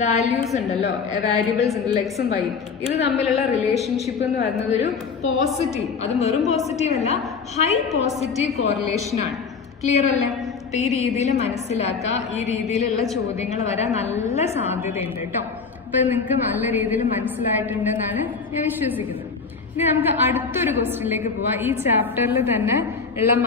വാല്യൂസ് ഉണ്ടല്ലോ, വാരിയബിൾസ് ഉണ്ടല്ലോ, എക്സും വൈ, ഇത് തമ്മിലുള്ള റിലേഷൻഷിപ്പ് എന്ന് പറയുന്നത് ഒരു പോസിറ്റീവ്, അത് വെറും പോസിറ്റീവ് അല്ല, ഹൈ പോസിറ്റീവ് കോറിലേഷൻ ആണ്. ക്ലിയർ അല്ലേ? അപ്പൊ ഈ രീതിയിൽ മനസ്സിലാക്കുക. ഈ രീതിയിലുള്ള ചോദ്യങ്ങൾ വരാൻ നല്ല സാധ്യതയുണ്ട് കേട്ടോ. അപ്പൊ നിങ്ങൾക്ക് നല്ല രീതിയിൽ മനസ്സിലായിട്ടുണ്ടെന്നാണ് ഞാൻ വിശ്വസിക്കുന്നത്. ഇനി നമുക്ക് അടുത്തൊരു ക്വസ്റ്റ്യനിലേക്ക് പോവാം. ഈ ചാപ്റ്ററിൽ തന്നെ ഉള്ള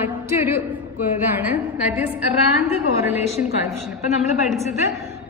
മറ്റൊരു ഇതാണ്, that is rank correlation coefficient. ഇപ്പൊ നമ്മൾ പഠിച്ചത്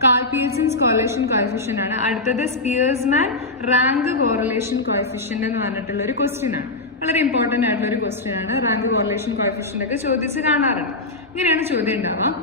കാർപിയസൻസ് കോറിലേഷൻ കോഎഫിഷ്യന്റ് ആണ്. അടുത്തത് സ്പിയേഴ്സ്മാൻ റാങ്ക് കോറിലേഷൻ കോഎഫിഷ്യന്റ് എന്ന് പറഞ്ഞിട്ടുള്ള ഒരു ക്വസ്റ്റ്യൻ ആണ്. വളരെ ഇമ്പോർട്ടന്റ് ആയിട്ടുള്ള ഒരു ക്വസ്റ്റ്യൻ ആണ്. റാങ്ക് കോറിലേഷൻ കോഎഫിഷ്യന്റ് ഒക്കെ ചോദിച്ച് കാണാറുണ്ട്. ഇങ്ങനെയാണ് ചോദ്യം ഉണ്ടാവുക.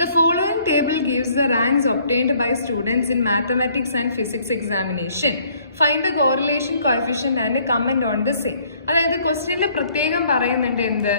The following table gives the ranks obtained by students in mathematics and physics examination. Find the correlation coefficient and comment on the same. അതായത് ക്വസ്റ്റ്യനിൽ പ്രത്യേകം പറയുന്നുണ്ട് എന്ത്?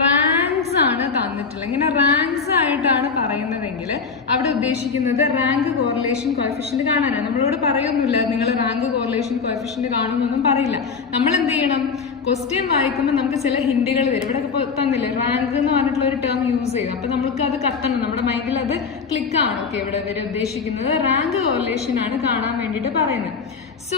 റാങ്ക്സ് ആണ് തന്നിട്ടുള്ളത്. ഇങ്ങനെ റാങ്ക്സ് ആയിട്ടാണ് പറയുന്നതെങ്കിൽ അവിടെ ഉദ്ദേശിക്കുന്നത് റാങ്ക് കോറിലേഷൻ കോഎഫിഷ്യന്റ് കാണാനാണ്. നമ്മളോട് പറയൊന്നുമില്ല നിങ്ങൾ റാങ്ക് കോറിലേഷൻ കോഎഫിഷ്യന്റ് കാണുന്നൊന്നും പറയില്ല. നമ്മൾ എന്ത് ചെയ്യണം? ക്വസ്റ്റ്യൻ വായിക്കുമ്പോൾ നമുക്ക് ചില ഹിന്റുകൾ വരും. ഇവിടെ തന്നില്ലേ റാങ്ക് എന്ന് പറഞ്ഞിട്ടുള്ള ഒരു ടേം യൂസ് ചെയ്ത്, അപ്പൊ നമുക്ക് അത് കത്തണം, നമ്മുടെ മൈൻഡിൽ അത് ക്ലിക്കാണ്. ഓക്കെ, ഇവിടെ ഇവർ ഉദ്ദേശിക്കുന്നത് റാങ്ക് കോറിലേഷൻ ആണ് കാണാൻ വേണ്ടിയിട്ട് പറയുന്നത്. സോ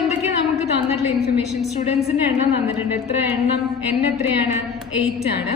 എന്തൊക്കെയാണ് നമുക്ക് തന്നിട്ടുള്ള ഇൻഫർമേഷൻ? സ്റ്റുഡൻസിന്റെ എണ്ണം തന്നിട്ടുണ്ട്. എത്ര എണ്ണം? എത്രയാണ്? 8 ആണ്.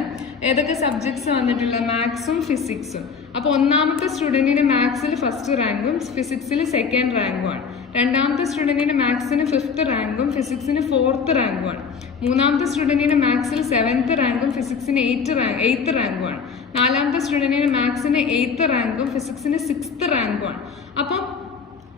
ഏതൊക്കെ സബ്ജക്ട്സ് വന്നിട്ടുള്ള? മാത്സും ഫിസിക്സും. അപ്പോൾ ഒന്നാമത്തെ സ്റ്റുഡന്റിന് മാത്സിൽ ഫസ്റ്റ് റാങ്കും ഫിസിക്സിൽ സെക്കൻഡ് റാങ്കുമാണ്. രണ്ടാമത്തെ സ്റ്റുഡന്റിന് മാത്സിന് 5th റാങ്കും ഫിസിക്സിന് 4th റാങ്കുമാണ്. മൂന്നാമത്തെ സ്റ്റുഡന്റിന് മാത്സിൽ 7th റാങ്കും ഫിസിക്സിന് 8th റാങ്കുമാണ്. നാലാമത്തെ സ്റ്റുഡന്റിന് മാത്സിന് 8th റാങ്കും ഫിസിക്സിന് 6th റാങ്കുമാണ്. അപ്പം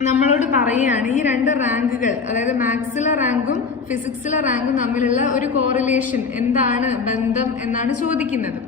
നമ്മളോട് പറയുകയാണ് ഈ 2 റാങ്കുകൾ, അതായത് മാത്സിലെ റാങ്കും ഫിസിക്സിലെ റാങ്കും തമ്മിലുള്ള ഒരു കോറിലേഷൻ എന്താണ്, ബന്ധം എന്നാണ് ചോദിക്കുന്നത്.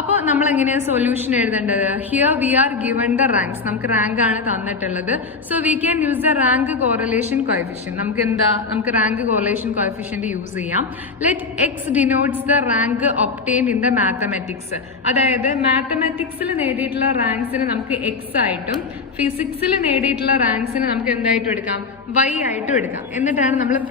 അപ്പോൾ നമ്മൾ എങ്ങനെയാണ് സൊല്യൂഷൻ എഴുതേണ്ടത്? Here we are given the ranks. നമുക്ക് റാങ്ക് ആണ് തന്നിട്ടുള്ളത്. So we can use the rank correlation coefficient. നമുക്ക് റാങ്ക് കോറിലേഷൻ കോഎഫിഷ്യന്റ് യൂസ് ചെയ്യാം. Let X denotes the rank obtained in the mathematics. അതായത് മാത്തമാറ്റിക്സിൽ നേടിയിട്ടുള്ള റാങ്ക്സിന് നമുക്ക് എക്സ് ആയിട്ടും ഫിസിക്സിൽ നേടിയിട്ടുള്ള റാങ്ക്സിന് നമുക്ക് എന്തായിട്ടും എടുക്കാം? വൈ ആയിട്ടും എടുക്കാം. എന്നിട്ടാണ് നമ്മൾ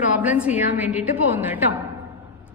പ്രോബ്ലം ചെയ്യാൻ വേണ്ടിയിട്ട് പോകുന്നത് കേട്ടോ.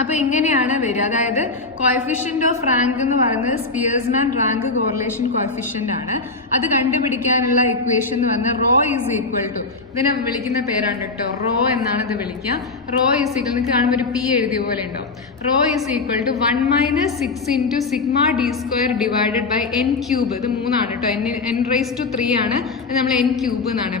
അപ്പൊ ഇങ്ങനെയാണ് വരിക. അതായത് കോഎഫിഷ്യന്റ് ഓഫ് റാങ്ക് എന്ന് പറയുന്നത് സ്പിയേഴ്സ്മാൻ റാങ്ക് കോറിലേഷൻ കോഎഫിഷ്യന്റ് ആണ്. അത് കണ്ടുപിടിക്കാനുള്ള ഇക്വേഷൻ എന്ന് പറഞ്ഞാൽ റോ ഈസ് ഈക്വൽ ടു, ഇതിനെ വിളിക്കുന്ന പേരാണ് കേട്ടോ, റോ എന്നാണ് ഇത് വിളിക്കുക. റോ ഈസ് ഈക്വൽ, നിങ്ങൾക്ക് കാണുമ്പോൾ ഒരു പി എഴുതിയ പോലെ ഉണ്ടാവും. Rho is equal to 1 - 6 × sigma D square divided by n cube. ഇത് 3 ആണ് കേട്ടോ. n⁻³ ആണ്. നമ്മൾ n ക്യൂബ് എന്നാണ്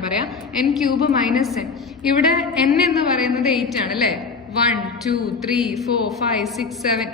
പറയാ. n cube minus n. ഇവിടെ n എന്ന് പറയുന്നത് 8 ആണ് അല്ലേ. 1 2 3 4 5 6 7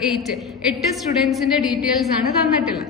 8 സ്റ്റുഡൻസിന്റെ ഡീറ്റെയിൽസ് ആണ് തന്നിട്ടുള്ളത്.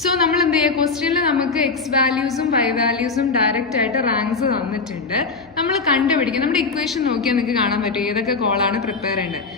സോ നമ്മൾ എന്ത് ചെയ്യുക? ക്വസ്റ്റ്യനിൽ നമുക്ക് എക്സ് വാല്യൂസും വൈ വാല്യൂസും ഡയറക്റ്റ് ആയിട്ട് റാങ്ക്സ് തന്നിട്ടുണ്ട്. നമ്മൾ കണ്ടുപിടിക്കുക. നമ്മുടെ ഇക്വേഷൻ നോക്കിയാൽ നിങ്ങൾക്ക് കാണാൻ പറ്റും ഏതൊക്കെ കോളാണ് പ്രിപ്പയർ ചെയ്യേണ്ടത്.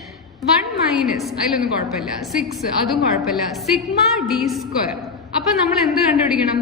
1 - അതിലൊന്നും കുഴപ്പമില്ല, 6 അതും കുഴപ്പമില്ല, സിഗ്മ ഡി സ്ക്വയർ. അപ്പൊ നമ്മൾ എന്ത് കണ്ടുപിടിക്കണം?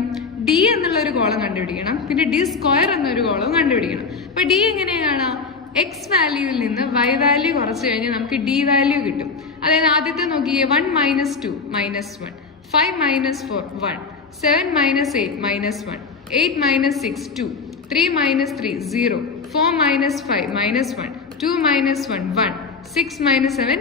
ഡി എന്നുള്ള ഒരു കോളം കണ്ടുപിടിക്കണം, പിന്നെ ഡി സ്ക്വയർ എന്നൊരു കോളവും കണ്ടുപിടിക്കണം. അപ്പൊ ഡി എങ്ങനെയാണ് കാണാം? എക്സ് വാല്യൂവിൽ നിന്ന് വൈ വാല്യൂ കുറച്ച് കഴിഞ്ഞാൽ നമുക്ക് ഡി വാല്യൂ കിട്ടും. അതായത് ആദ്യത്തെ നോക്കിയേ, 1 - 2 -1, 5 - 4 1, 7 - 8 -1, 8 - 6 2, 3 - 3 0, 4 - 5 -1, 2 - 1 1, 6 - 7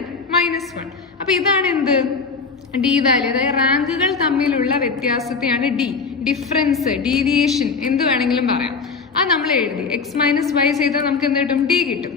-1. അപ്പൊ ഇതാണ് എന്ത്? D value. അതായത് റാങ്കുകൾ തമ്മിലുള്ള വ്യത്യാസത്തെയാണ് ഡി, ഡിഫറൻസ്, ഡീവിയേഷൻ എന്ത് വേണമെങ്കിലും പറയാം. അത് നമ്മൾ എഴുതി. എക്സ് മൈനസ് വൈ ചെയ്താൽ നമുക്ക് എന്ത് കിട്ടും? ഡി കിട്ടും.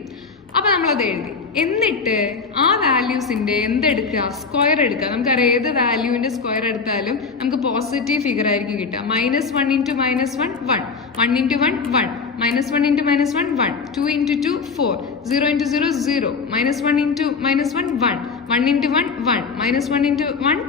അപ്പൊ നമ്മളത് എഴുതി. എന്നിട്ട് ആ വാല്യൂസിന്റെ എന്തെടുക്കുക? സ്ക്വയർ എടുക്കുക. നമുക്കറിയാം ഏത് വാല്യൂവിന്റെ സ്ക്വയർ എടുത്താലും നമുക്ക് പോസിറ്റീവ് ഫിഗർ ആയിരിക്കും കിട്ടുക. -1 × -1 1, 1 × 1 1, -1 × -1 1, 2 × 2 4, 0 × 0 0, -1 × -1 1, 1 × 1 1, -1 × 1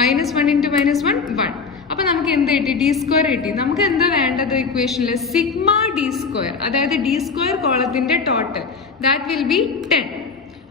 -1 × -1 1. അപ്പൊ നമുക്ക് എന്ത് കിട്ടി? ഡി സ്ക്വയർ കിട്ടി. നമുക്ക് എന്താ വേണ്ടത് ഇക്വേഷനിൽ? സിഗ്മ ഡി സ്ക്വയർ, അതായത് ഡി സ്ക്വയർ കോളത്തിന്റെ total, that will be 10.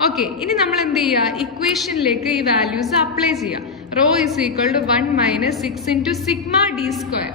Okay, ഇനി നമ്മൾ എന്ത് ചെയ്യുക? ഇക്വേഷനിലേക്ക് ഈ വാല്യൂസ് അപ്ലൈ ചെയ്യുക. Rho is equal to 1 - 6 × sigma D square.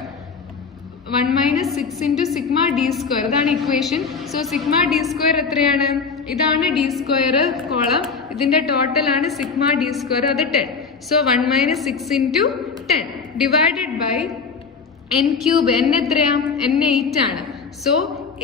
1 - 6 × sigma D square, ഇതാണ് equation. So sigma D square എത്രയാണ്? ഇതാണ് ഡി സ്ക്വയർ കോളം, ഇതിന്റെ ടോട്ടൽ ആണ് സിഗ്മ ഡി സ്ക്വയർ, അത് 10. So 1 - 6 × 10 divided by n cube. n എത്രയാ? n 8 ആണ്. So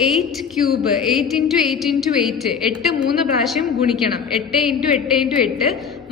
8 cube, 8 × 8 × 8, 8 3 പ്രാവശ്യം ഗുണിക്കണം. 8 × 8 × 8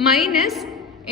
minus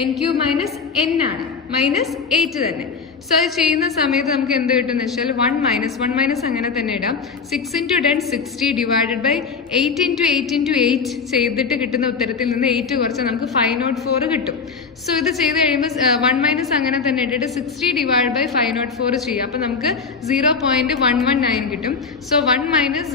n cube minus n ആണ്, -8 തന്നെ. സോ അത് ചെയ്യുന്ന സമയത്ത് നമുക്ക് എന്ത് കിട്ടുമെന്ന് വെച്ചാൽ 1 - അങ്ങനെ തന്നെ ഇടാം. 6 × 10 60 ഡിവൈഡഡ് ബൈ 8 × 8 × 8 ചെയ്തിട്ട് കിട്ടുന്ന ഉത്തരത്തിൽ നിന്ന് 8 കുറച്ച് നമുക്ക് 504 കിട്ടും. സോ ഇത് ചെയ്ത് കഴിയുമ്പോൾ 1 - അങ്ങനെ തന്നെ ഇട്ടിട്ട് 60 ഡിവൈഡ് ബൈ 504 ചെയ്യാം. അപ്പൊ നമുക്ക് 0.119 കിട്ടും. സോ 1 -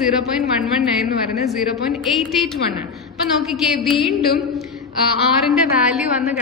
0.119 എന്ന് പറയുന്നത് 0.881 ആണ്. അപ്പൊ നോക്കിക്കേ, വീണ്ടും ആറിന്റെ വാല്യൂ വന്ന്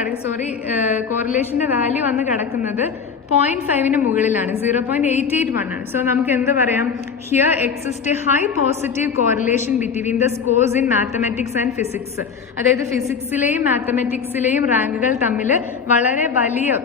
കോറിലേഷന്റെ വാല്യൂ വന്ന് കിടക്കുന്നത് 0.5 മുകളിലാണ്, 0.881 ആണ്. സോ നമുക്ക് എന്ത് പറയാം? Here exist A high positive correlation between the scores in mathematics and physics. അതായത് ഫിസിക്സിലെയും മാത്തമാറ്റിക്സിലെയും റാങ്കുകൾ തമ്മിൽ വളരെ വലിയ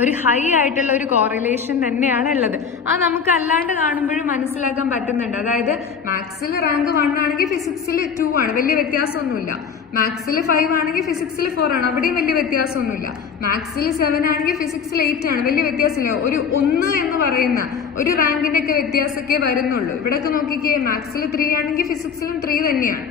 ഒരു ഹൈ ആയിട്ടുള്ള ഒരു കോറിലേഷൻ തന്നെയാണ് ഉള്ളത്. അത് നമുക്ക് അല്ലാണ്ട് കാണുമ്പോഴും മനസ്സിലാക്കാൻ പറ്റുന്നുണ്ട്. അതായത് മാത്സിൽ റാങ്ക് 1 ആണെങ്കിൽ ഫിസിക്സിൽ 2 ആണ്, വലിയ വ്യത്യാസമൊന്നുമില്ല. മാത്സിൽ 5 ആണെങ്കിൽ ഫിസിക്സിൽ 4 ആണ്, അവിടെയും വലിയ വ്യത്യാസമൊന്നുമില്ല. മാത്സിൽ 7 ആണെങ്കിൽ ഫിസിക്സിൽ 8 ആണ്, വലിയ വ്യത്യാസമില്ല. ഒരു 1 എന്ന് പറയുന്ന ഒരു റാങ്കിന്റെ ഒക്കെ വ്യത്യാസമൊക്കെ വരുന്നുള്ളൂ. ഇവിടെയൊക്കെ നോക്കിക്കേ, മാത്സിൽ 3 ആണെങ്കിൽ ഫിസിക്സിലും 3 തന്നെയാണ്.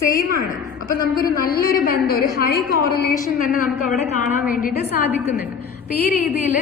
സെയിം ആണ്. അപ്പൊ നമുക്കൊരു നല്ലൊരു ബന്ധം, ഒരു ഹൈ കോറിലേഷൻ തന്നെ നമുക്ക് അവിടെ കാണാൻ വേണ്ടിയിട്ട് സാധിക്കുന്നുണ്ട്. അപ്പൊ ഈ രീതിയിൽ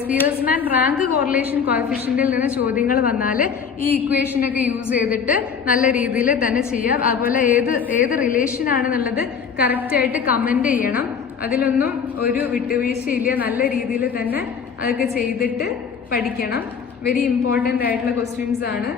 സ്പിയർസ്മാൻ റാങ്ക് കോറിലേഷൻ കോഎഫിഷ്യന്റിൽ നിന്ന് ചോദ്യങ്ങൾ വന്നാൽ ഈ ഇക്വേഷൻ ഒക്കെ യൂസ് ചെയ്തിട്ട് നല്ല രീതിയിൽ തന്നെ ചെയ്യാം. അതുപോലെ ഏത് റിലേഷൻ ആണെന്നുള്ളത് കറക്റ്റ് ആയിട്ട് കമന്റ് ചെയ്യണം. അതിലൊന്നും ഒരു വിട്ടുവീഴ്ചയില്ല. നല്ല രീതിയിൽ തന്നെ അതൊക്കെ ചെയ്തിട്ട് പഠിക്കണം. വെരി ഇമ്പോർട്ടൻ്റ് ആയിട്ടുള്ള ക്വസ്റ്റ്യൻസ് ആണ്.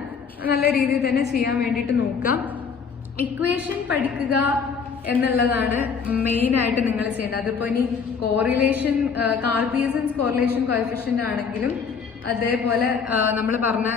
നല്ല രീതിയിൽ തന്നെ ചെയ്യാൻ വേണ്ടിയിട്ട് നോക്കാം. ഇക്വേഷൻ പഠിക്കുക എന്നുള്ളതാണ് മെയിൻ ആയിട്ട് നിങ്ങൾ ചെയ്യേണ്ടത്. അതിപ്പോൾ ഇനി correlation, Karl Pearson's correlation coefficient ആണെങ്കിലും അതേപോലെ നമ്മൾ പറഞ്ഞ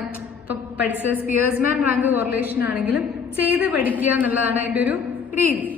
ഇപ്പൊ പഠിച്ച സ്പിയർസ്മാൻ റാങ്ക് കോറിലേഷൻ ആണെങ്കിലും ചെയ്ത് പഠിക്കുക എന്നുള്ളതാണ് അതിൻ്റെ ഒരു രീതി.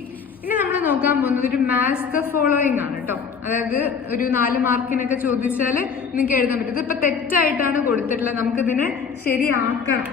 ഇനി നമ്മൾ നോക്കാൻ പോകുന്നത് ഒരു മാച്ച് ദ ഫോളോയിങ് ആണ് കേട്ടോ. അതായത് ഒരു 4 മാർക്കിനൊക്കെ ചോദിച്ചാൽ നിങ്ങൾക്ക് എഴുതാൻ പറ്റും. ഇതിപ്പോൾ തെറ്റായിട്ടാണ് കൊടുത്തിട്ടുള്ളത്, നമുക്കിതിനെ ശരിയാക്കണം.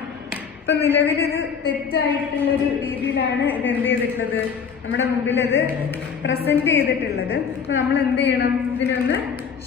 ഇപ്പൊ നിലവിലൊരു തെറ്റായിട്ടുള്ളൊരു രീതിയിലാണ് ഇത് എന്ത് ചെയ്തിട്ടുള്ളത്, നമ്മുടെ മുമ്പിൽ ഇത് പ്രസന്റ് ചെയ്തിട്ടുള്ളത്. അപ്പൊ നമ്മൾ എന്ത് ചെയ്യണം, ഇതിനൊന്ന്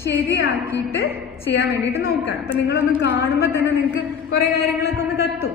ശരിയാക്കിയിട്ട് ചെയ്യാൻ വേണ്ടിയിട്ട് നോക്കാം. അപ്പൊ നിങ്ങളൊന്ന് കാണുമ്പോൾ തന്നെ നിങ്ങൾക്ക് കുറെ കാര്യങ്ങളൊക്കെ ഒന്ന് കത്തും.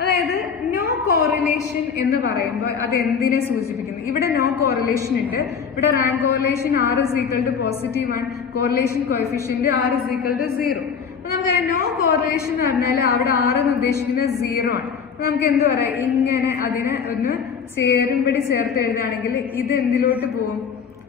അതായത് നോ കോറിലേഷൻ എന്ന് പറയുമ്പോൾ അത് എന്തിനെ സൂചിപ്പിക്കുന്നു? ഇവിടെ നോ കോറിലേഷൻ ഉണ്ട്. ഇവിടെ rank correlation R is equal to +1, correlation coefficient R is equal to 0. അപ്പൊ നമുക്ക് നോ കോറിലേഷൻ എന്ന് പറഞ്ഞാൽ അവിടെ R എന്ന് ഉദ്ദേശിക്കുന്നത് 0 ആണ്. അപ്പൊ നമുക്ക് എന്ത് പറയാം, ഇങ്ങനെ അതിനെ ഒന്ന് ചേരുംപടി ചേർത്ത് എഴുതുകയാണെങ്കിൽ ഇത് എന്തിലോട്ട് പോകും?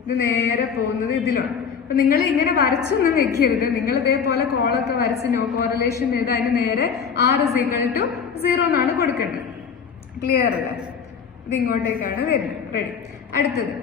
ഇത് നേരെ പോകുന്നത് ഇതിലാണ്. അപ്പൊ നിങ്ങൾ ഇങ്ങനെ വരച്ചൊന്നും വെക്കരുത്. നിങ്ങൾ ഇതേപോലെ കോളൊക്കെ വരച്ച് നോ കോറിലേഷൻ ചെയ്ത് അതിന് നേരെ R is equal to 0 എന്നാണ് കൊടുക്കേണ്ടത്. ക്ലിയർ അല്ലേ? ഇത് ഇങ്ങോട്ടേക്കാണ് വരുന്നത്. റെഡി. അടുത്തത്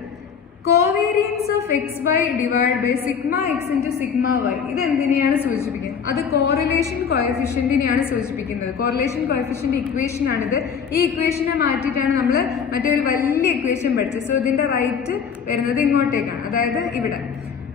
covariance of XY divide by sigma X into sigma Y. ഇത് എന്തിനെയാണ് സൂചിപ്പിക്കുന്നത്? അത് കോറിലേഷൻ കോഎഫിഷ്യന്റിനെയാണ് സൂചിപ്പിക്കുന്നത്. കോറിലേഷൻ കോഎഫിഷ്യന്റ് ഇക്വേഷൻ ആണിത്. ഈ ഇക്വേഷനെ മാറ്റിയിട്ടാണ് നമ്മൾ മറ്റൊരു വലിയ ഇക്വേഷൻ പഠിച്ചത്. സോ ഇതിന്റെ റൈറ്റ് വരുന്നത് ഇങ്ങോട്ടേക്കാണ്, അതായത് ഇവിടെ.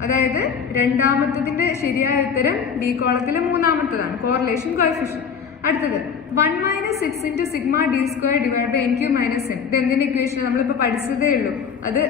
അതായത് രണ്ടാമത്തതിന്റെ ശരിയായ ഉത്തരം ബി കോളത്തിലെ മൂന്നാമത്തതാണ് കോറിലേഷൻ കോഎഫിഷ്യന്റ്. അടുത്തത് 1 - 6 into sigma d² divide by NQ - N. ഇത് എന്തിന്റെ ഇക്വേഷൻ? നമ്മളിപ്പോൾ പഠിച്ചതേ ഉള്ളൂ. അത്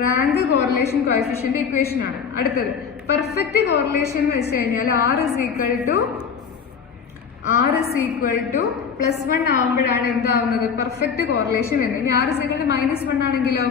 റാങ്ക് കോറിലേഷൻ കോഎഫിഷ്യന്റ് ഇക്വേഷൻ ആണ്. അടുത്തത് പെർഫെക്റ്റ് കോറിലേഷൻ എന്ന് വെച്ച് കഴിഞ്ഞാൽ R is equal to +1 ആവുമ്പോഴാണ് എന്താവുന്നത്, പെർഫെക്റ്റ് കോറിലേഷൻ വരുന്നത്. ഇനി R is equal to -1 ആണെങ്കിലോ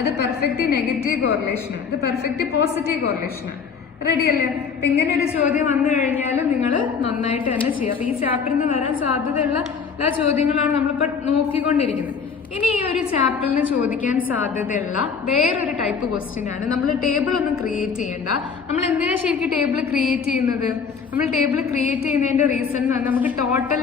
അത് പെർഫെക്റ്റ് നെഗറ്റീവ് കോറിലേഷൻ ആണ്. ഇത് പെർഫെക്റ്റ് പോസിറ്റീവ് കോറിലേഷൻ ആണ്. റെഡി അല്ലേ? അപ്പൊ ഇങ്ങനെ ഒരു ചോദ്യം വന്നു കഴിഞ്ഞാലും നിങ്ങൾ നന്നായിട്ട് തന്നെ ചെയ്യുക. അപ്പൊ ഈ ചാപ്റ്ററിൽ നിന്ന് വരാൻ സാധ്യതയുള്ള എല്ലാ ചോദ്യങ്ങളാണ് നമ്മളിപ്പോൾ നോക്കിക്കൊണ്ടിരിക്കുന്നത്. ഇനി ഈ ഒരു ചാപ്റ്ററിൽ നിന്ന് ചോദിക്കാൻ സാധ്യതയുള്ള വേറൊരു ടൈപ്പ് ക്വസ്റ്റ്യൻ ആണ്. നമ്മൾ ടേബിൾ ഒന്നും ക്രിയേറ്റ് ചെയ്യണ്ട. നമ്മൾ എന്തിനാണ് ശരിക്കും ടേബിൾ ക്രിയേറ്റ് ചെയ്യുന്നത്? നമ്മൾ ടേബിൾ ക്രിയേറ്റ് ചെയ്യുന്നതിന്റെ റീസൺ നമുക്ക് ടോട്ടൽ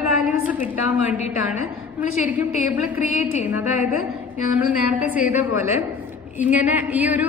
വാല്യൂസ് കിട്ടാൻ വേണ്ടിയിട്ടാണ് നമ്മൾ ശരിക്കും ടേബിൾ ക്രിയേറ്റ് ചെയ്യുന്നത്. അതായത് നമ്മൾ നേരത്തെ ചെയ്ത പോലെ ഇങ്ങനെ ഈ ഒരു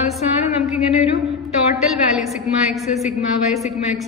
അവസാനം നമുക്ക് ഇങ്ങനെ ഒരു total value sigma X, sigma Y, sigma X²,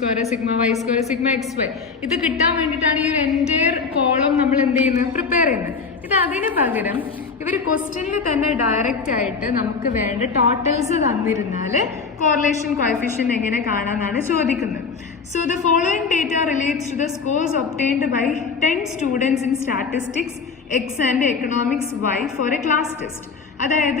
sigma Y², sigma XY ഇത് കിട്ടാൻ വേണ്ടിയിട്ടാണ് ഈ ഒരു എൻറ്റയർ കോളം നമ്മൾ എന്ത് ചെയ്യുന്നത്, പ്രിപ്പയർ ചെയ്യുന്നത്. ഇത് അതിന് പകരം ഇവർ ക്വസ്റ്റ്യനിൽ തന്നെ ഡയറക്റ്റ് ആയിട്ട് നമുക്ക് വേണ്ട ടോട്ടൽസ് തന്നിരുന്നാൽ കോറിലേഷൻ കോഎഫിഷ്യന്റ് എങ്ങനെ കാണാമെന്നാണ് ചോദിക്കുന്നത്. So the following data relates to the scores obtained by 10 students in statistics X and economics Y for a class test. അതായത്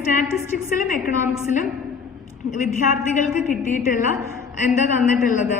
സ്റ്റാറ്റിസ്റ്റിക്സിലും എക്കണോമിക്സിലും വിദ്യാർത്ഥികൾക്ക് കിട്ടിയിട്ടുള്ള എന്താ തന്നിട്ടുള്ളത്,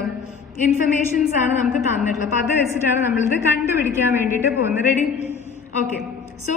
ഇൻഫർമേഷൻസ് ആണ് നമുക്ക് തന്നിട്ടുള്ളത്. അപ്പൊ അത് വെച്ചിട്ടാണ് നമ്മളിത് കണ്ടുപിടിക്കാൻ വേണ്ടിയിട്ട് പോകുന്നത്. റെഡി? ഓക്കെ. സോ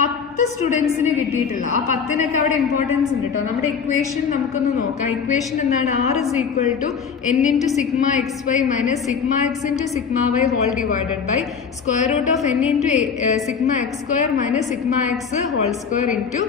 10 സ്റ്റുഡൻസിന് കിട്ടിയിട്ടുള്ള ആ 10നൊക്കെ അവിടെ ഇമ്പോർട്ടൻസ് ഉണ്ട് കേട്ടോ. നമ്മുടെ ഇക്വേഷൻ നമുക്കൊന്ന് നോക്കാം. ഇക്വേഷൻ എന്താണ്? R is equal to N into sigma XY minus sigma X into sigma Y whole divided by square root of N into sigma X² minus sigma X whole square into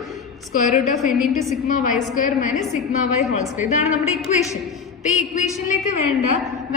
square root of N into sigma Y² minus sigma Y whole square. ഇതാണ് നമ്മുടെ equation. അപ്പൊ ഈ ഇക്വേഷനിലേക്ക് വേണ്ട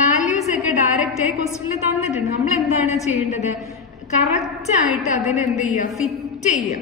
values ഒക്കെ direct ആയി ക്വസ്റ്റ്യനിൽ തന്നിട്ടുണ്ട്. നമ്മൾ എന്താണ് ചെയ്യേണ്ടത്? കറക്റ്റ് ആയിട്ട് അതിനെ എന്ത് ചെയ്യുക, ഫിറ്റ് ചെയ്യുക.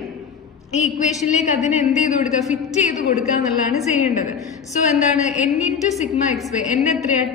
ഈ ഇക്വേഷനിലേക്ക് അതിനെ എന്ത് ചെയ്ത് കൊടുക്കുക, ഫിറ്റ് ചെയ്ത് കൊടുക്കുക എന്നുള്ളതാണ് ചെയ്യേണ്ടത്. സോ എന്താണ്, N into sigma XY, N എത്രയാ?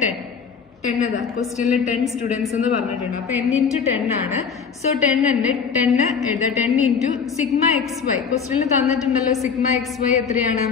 10 അതാ ക്വസ്റ്റ്യനിൽ 10 സ്റ്റുഡൻസ് എന്ന് പറഞ്ഞിട്ടുണ്ട്. അപ്പൊ N into 10 ആണ്. സോ 10 ഉണ്ട്, 10 എഴുതാം. 10 into സിഗ്മ XY ക്വസ്റ്റ്യനിൽ തന്നിട്ടുണ്ടല്ലോ. സിഗ്മ XY എത്രയാണ്?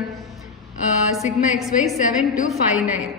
Sigma XY 7259.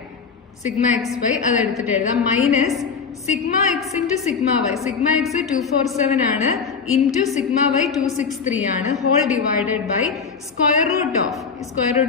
സിഗ്മ XY അത് എടുത്തിട്ട് എഴുതാം. Minus sigma X into sigma Y. Sigma X 247 ആണ്, ഇൻറ്റു സിഗ്മ Y 263 ആണ്, whole divided by square root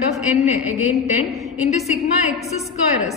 of N again 10 into sigma X².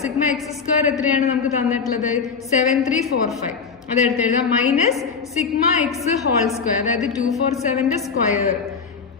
Sigma X² എത്രയാണ് നമുക്ക് തന്നിട്ടുള്ളത്? 7345. അതെടുത്ത് എഴുതാം. Minus sigma x whole square, അതായത് 247ന്റെ സ്ക്വയർ.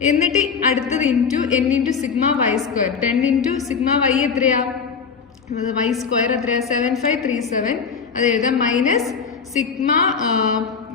എന്നിട്ട് അടുത്തത് into n into sigma Y square. 10 into sigma y എത്രയാ, വൈ സ്ക്വയർ എത്രയാ, 7537. അത് എഴുതാം. Minus sigma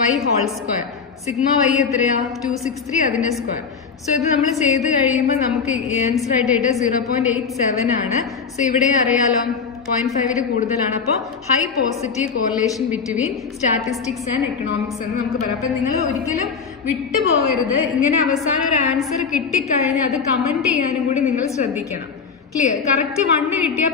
y whole square. Sigma y എത്രയാ, 263, അതിന്റെ സ്ക്വയർ. സോ ഇത് നമ്മൾ ചെയ്ത് കഴിയുമ്പോൾ നമുക്ക് ആൻസർ ആയിട്ട് എഴുതാം 0.87 ആണ്. സോ ഇവിടെ അറിയാലോ 0.5 കൂടുതലാണ്. അപ്പോൾ high positive correlation between statistics and economics എന്ന് നമുക്ക് പറയാം. അപ്പം നിങ്ങൾ ഒരിക്കലും വിട്ടുപോകരുത്. ഇങ്ങനെ അവസാനം ഒരു ആൻസർ കിട്ടിക്കഴിഞ്ഞാൽ അത് കമന്റ് ചെയ്യാനും കൂടി നിങ്ങൾ ശ്രദ്ധിക്കണം. ക്ലിയർ? കറക്റ്റ് 1 കിട്ടിയാൽ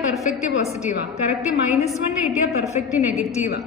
പെർഫെക്റ്റ് പോസിറ്റീവാ, കറക്റ്റ് -1 കിട്ടിയാൽ പെർഫെക്റ്റ് നെഗറ്റീവാ.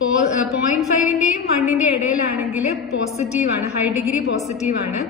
0.5ന്റെയും 1ന്റെയും ഇടയിലാണെങ്കിൽ പോസിറ്റീവാണ്, ഹൈ ഡിഗ്രി പോസിറ്റീവാണ്.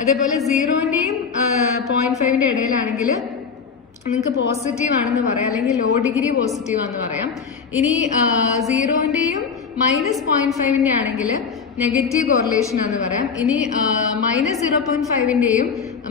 അതേപോലെ 0ന്റെയും 0.5ന്റെ ഇടയിലാണെങ്കിൽ നിങ്ങൾക്ക് പോസിറ്റീവ് ആണെന്ന് പറയാം, അല്ലെങ്കിൽ ലോ ഡിഗ്രി പോസിറ്റീവ് ആണെന്ന് പറയാം. ഇനി 0ന്റെയും -0.5ന്റെ ആണെങ്കിൽ നെഗറ്റീവ് കോറിലേഷൻ ആണെന്ന് പറയാം. ഇനി -0.5ന്റെയും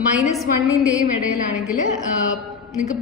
-1ന്റെയും ഇടയിലാണെങ്കിൽ നിങ്ങൾക്ക്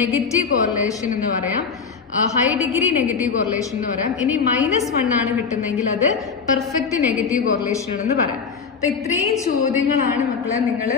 നെഗറ്റീവ് കോറിലേഷൻ എന്ന് പറയാം, ഹൈ ഡിഗ്രി നെഗറ്റീവ് കോറിലേഷൻ എന്ന് പറയാം. ഇനി -1 ആണ് കിട്ടുന്നതെങ്കിൽ അത് പെർഫെക്റ്റ് നെഗറ്റീവ് കോറിലേഷൻ ആണെന്ന് പറയാം. അപ്പൊ ഇത്രയും ചോദ്യങ്ങളാണ് മക്കളെ നിങ്ങൾ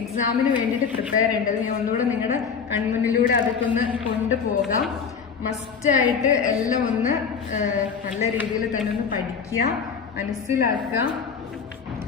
എക്സാമിന് വേണ്ടിയിട്ട് പ്രിപ്പയർ ചെയ്യേണ്ടത്. ഞാൻ ഒന്നുകൂടെ നിങ്ങളുടെ കൺമുന്നിലൂടെ അതൊക്കെ ഒന്ന് കൊണ്ടുപോകാം. മസ്റ്റായിട്ട് എല്ലാം ഒന്ന് നല്ല രീതിയിൽ തന്നെ ഒന്ന് പഠിക്കുക, മനസ്സിലാക്കുക.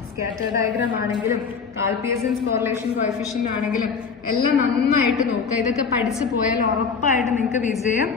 സ്കാറ്റർ ഡയഗ്രാം ആണെങ്കിലും കാൽപിയസൻസ് കോറിലേഷൻ കോഎഫിഷ്യന്റ് ആണെങ്കിലും എല്ലാം നന്നായിട്ട് നോക്കുക. ഇതൊക്കെ പഠിച്ചു പോയാൽ ഉറപ്പായിട്ട് നിങ്ങൾക്ക് വിജയം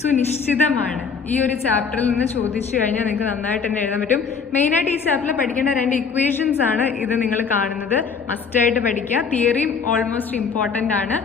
സുനിശ്ചിതമാണ്. ഈ ഒരു ചാപ്റ്ററിൽ നിന്ന് ചോദിച്ചു കഴിഞ്ഞാൽ നിങ്ങൾക്ക് നന്നായിട്ട് തന്നെ എഴുതാൻ പറ്റും. മെയിനായിട്ട് ഈ ചാപ്റ്ററിൽ പഠിക്കേണ്ട 2 ഇക്വേഷൻസ് ആണ് ഇത് നിങ്ങൾ കാണുന്നത്. മസ്റ്റായിട്ട് പഠിക്കുക. തിയറിയും ഓൾമോസ്റ്റ് ഇമ്പോർട്ടൻ്റ് ആണ്.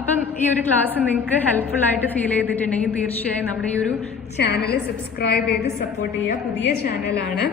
അപ്പം ഈ ഒരു ക്ലാസ് നിങ്ങൾക്ക് ഹെൽപ്ഫുൾ ആയിട്ട് ഫീൽ ചെയ്തിട്ടുണ്ടെങ്കിൽ തീർച്ചയായും നമ്മുടെ ഈ ഒരു ചാനൽ സബ്സ്ക്രൈബ് ചെയ്ത് സപ്പോർട്ട് ചെയ്യുക. പുതിയ ചാനലാണ്.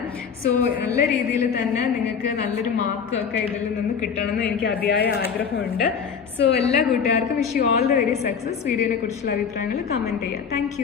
സോ നല്ല രീതിയിൽ തന്നെ നിങ്ങൾക്ക് നല്ലൊരു മാർക്ക് ഒക്കെ ഇതിൽ നിന്ന് കിട്ടണമെന്ന് എനിക്ക് അതിയായ ആഗ്രഹമുണ്ട്. സോ എല്ലാ കൂട്ടുകാർക്കും wish you all the very success. വീഡിയോനെ കുറിച്ചുള്ള അഭിപ്രായങ്ങൾ കമൻറ്റ് ചെയ്യുക. താങ്ക്